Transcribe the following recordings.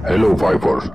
Hello Vipers,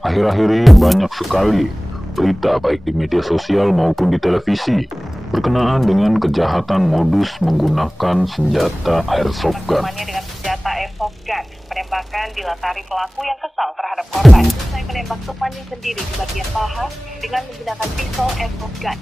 akhir-akhir ini banyak sekali berita baik di media sosial maupun di televisi berkenaan dengan kejahatan modus menggunakan senjata airsoft gun. Dengan senjata airsoft gun, penembakan dilatari pelaku yang kesal terhadap korban. Usai menembak temannya sendiri di bagian paha dengan menggunakan pistol airsoft gun.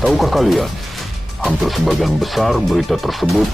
Tahukah kalian, hampir sebagian besar berita tersebut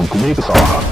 mempunyai kesalahan.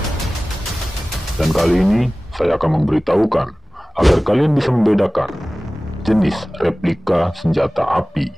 Dan kali ini saya akan memberitahukan agar kalian bisa membedakan jenis replika senjata api.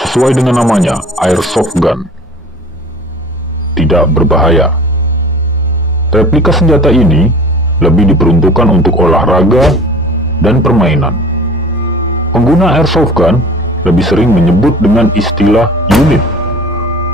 Sesuai dengan namanya, airsoft gun tidak berbahaya. Replika senjata ini lebih diperuntukkan untuk olahraga dan permainan. Pengguna airsoft gun lebih sering menyebut dengan istilah unit,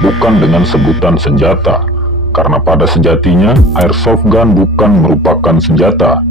bukan dengan sebutan senjata, karena pada sejatinya airsoft gun bukan merupakan senjata,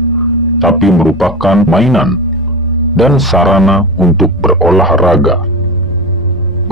tapi merupakan mainan dan sarana untuk berolahraga,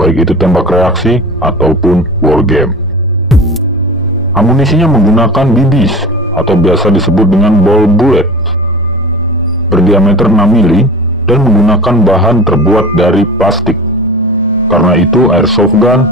baik itu tembak reaksi ataupun wargame. Amunisinya menggunakan BBs atau biasa disebut dengan ball bullet, berdiameter 6 mili dan menggunakan bahan terbuat dari plastik. Karena itu airsoft gun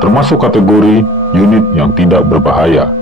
termasuk kategori unit yang tidak berbahaya.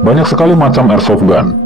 Banyak sekali macam airsoft gun.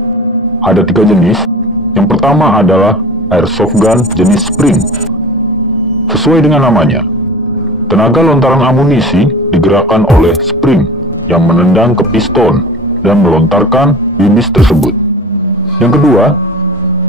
Ada 3 jenis. Yang pertama adalah airsoft gun jenis spring. Sesuai dengan namanya, tenaga lontaran amunisi digerakkan oleh spring yang menendang ke piston dan melontarkan bibis tersebut. Yang kedua,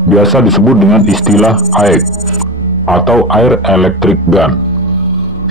biasa disebut dengan istilah AEG atau Air Electric Gun.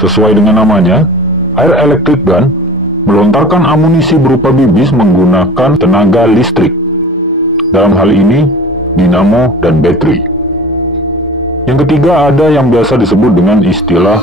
Sesuai dengan namanya, Air Electric Gun melontarkan amunisi berupa bibis menggunakan tenaga listrik. Dalam hal ini, dinamo dan baterai. Yang ketiga ada yang biasa disebut dengan istilah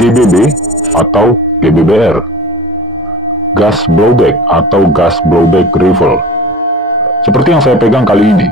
GBB atau GBBR, gas blowback atau gas blowback rifle, seperti yang saya pegang kali ini.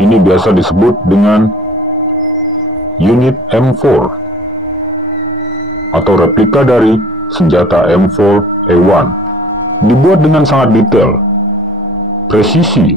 Ini biasa disebut dengan unit M4 atau replika dari senjata M4A1. Dibuat dengan sangat detail, presisi,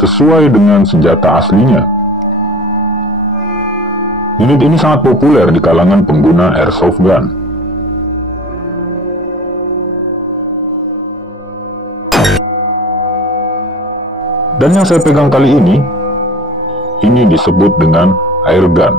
sesuai dengan senjata aslinya. Unit ini sangat populer di kalangan pengguna airsoft gun. Dan yang saya pegang kali ini disebut dengan airgun.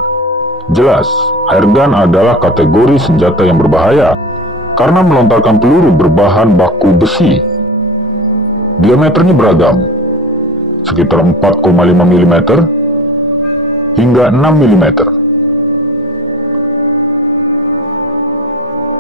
Jelas, airgun adalah kategori senjata yang berbahaya karena melontarkan peluru berbahan baku besi. Diameternya beragam, sekitar 4,5 mm hingga 6 mm.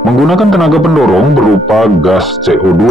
Menggunakan tenaga pendorong berupa gas CO2.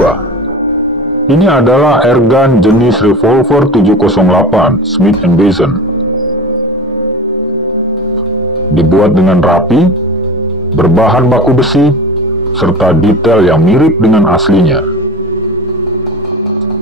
Ini adalah airgun jenis revolver 708 Smith & Wesson. Dibuat dengan rapi, berbahan baku besi, serta detail yang mirip dengan aslinya.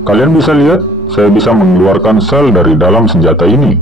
Kalian bisa lihat, saya bisa mengeluarkan sel dari dalam senjata ini.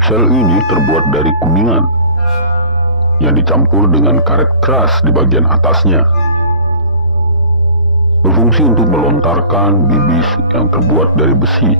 Sel ini terbuat dari kuningan, yang dicampur dengan karet keras di bagian atasnya. Berfungsi untuk melontarkan bibis yang terbuat dari besi.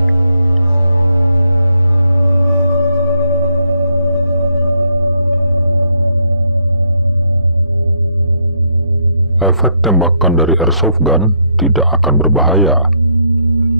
Efek tembakan dari airsoft gun tidak akan berbahaya,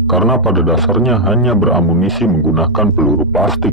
karena pada dasarnya hanya beramunisi menggunakan peluru plastik,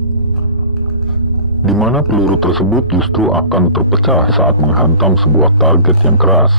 di mana peluru tersebut justru akan terpecah saat menghantam sebuah target yang keras.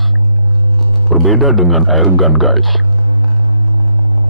Berbeda dengan airgun guys.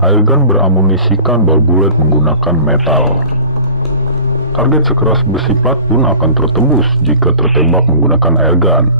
Airgun beramunisikan ball bullet menggunakan metal. Target sekeras besi plat pun akan tertembus jika tertembak menggunakan airgun.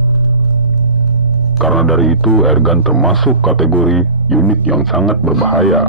Karena dari itu airgun termasuk kategori unit yang sangat berbahaya,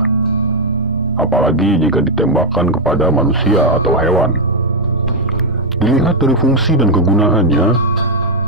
apalagi jika ditembakkan kepada manusia atau hewan. Dilihat dari fungsi dan kegunaannya,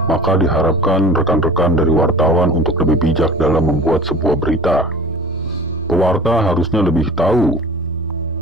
maka diharapkan rekan-rekan dari wartawan untuk lebih bijak dalam membuat sebuah berita. Pewarta harusnya lebih tahu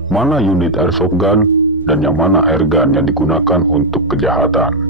mana unit airsoft gun dan yang mana airgun yang digunakan untuk kejahatan.